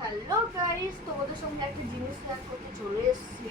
Hello guys, তোমাদের সঙ্গে একটা জিনিস শেয়ার করতে চলে এসেছি।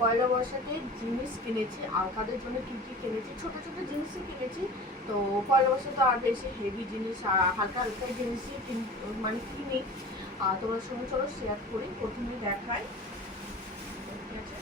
পয়লা বৈশাখে জিনিস কিনেছি, আর কাদের জন্য কি কি কিনেছি, ছোট ছোট জিনিসই কিনেছি। তো পয়লা বৈশাখে তো আর বেশি হেভি জিনিস আর হালকা হালকা জিনিসই মানে কিনি। তোমার সঙ্গে চলো শেয়ার করি। প্রথমে দেখাই, ঠিক আছে?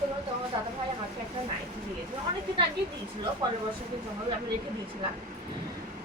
তোমার দাদা ভাই আমাকে একটা নাইটি দিয়েছিল, অনেকদিন আগে দিয়েছিল, পয়লা বৈশাখের জন্য আমি রেখে দিয়েছিলাম।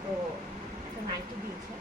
তো একটা নাইটি দিয়েছে,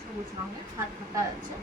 সবুজ রঙের, হাত কাটা আছে।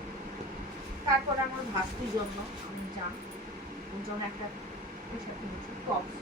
তারপর আমার ভাস্তির জন্য আমি ওর জন্য একটা পোশাক কিনেছি, টপস।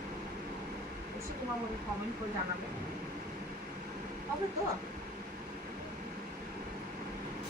এসে তোমার মনে কমেন্ট করে জানাবে, হবে তো?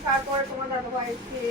তারপরে তোমার দাদা ভাইকে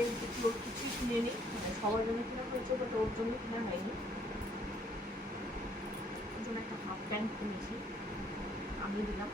ওর কিছু কিনে নিই, মানে সবার জন্য কিনা হয়েছে, বাট ওর জন্য কিনা হয়নি। ওর জন্য একটা হাফ প্যান্ট কিনেছি, আমি দিলাম।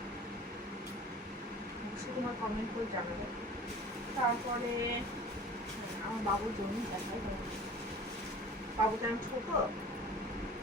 অবশ্যই তোমার কমেন্ট করে জানাবে। তারপরে আমার বাবুর জন্য দেখাই, বাবুটা আমি ছোট,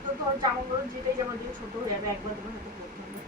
তো তোর জামাগুলো যেটাই জামা দিয়ে ছোট হয়ে যাবে, একবার তোমার হাতে পরতে হবে।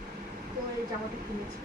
তো এই জামাটা কিনেছি,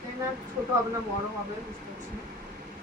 তাই না? ছোট হবে না বড় হবে বুঝতে পারছি না।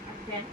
আর প্যান্ট,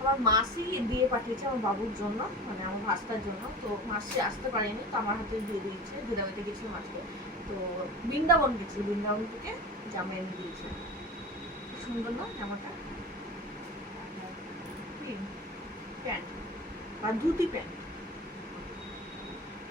আমার মাসি দিয়ে পাঠিয়েছে আমার বাবুর জন্য, মানে আমার ভাস্তার জন্য। তো মাসি আসতে পারেনি, তো আমার হাতে দিয়ে দিয়েছে। দিদাবাড়িতে গেছিলাম আজকে, তো বৃন্দাবন গেছিল, বৃন্দাবন থেকে জামা এনে দিয়েছে। সুন্দর না জামাটা? প্যান্ট বা ধুতি প্যান্ট,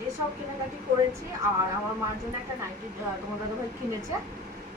এসব কেনাকাটি করেছি। আর আমার মার জন্য একটা নাইটি তোমার দাদা ভাই কিনেছে,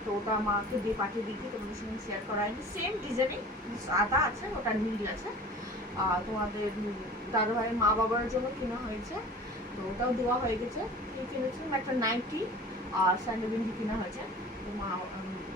তো ওটা মাকে দিয়ে পাঠিয়ে দিয়েছি, তোমাদের সঙ্গে শেয়ার করা হয়নি। সেম ডিজাইনে সাদা আছে, ওটা নীল আছে। তোমাদের দাদা ভাইয়ের মা বাবার জন্য কেনা হয়েছে, তো ওটাও দেওয়া হয়ে গেছে। কিনেছিলাম একটা নাইটি আর স্যান্ডেল গেঞ্জি কেনা হয়েছে। তো মা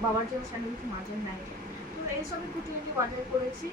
বাবার জন্য স্যান্ডেল গেঞ্জি, মাঝের নাইটি। তো এইসবই কুটিকুটি বাজার করেছি।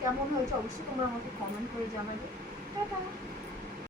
কেমন হয়েছে অবশ্যই তোমরা আমাকে কমেন্ট করে জানাবে। টাটা।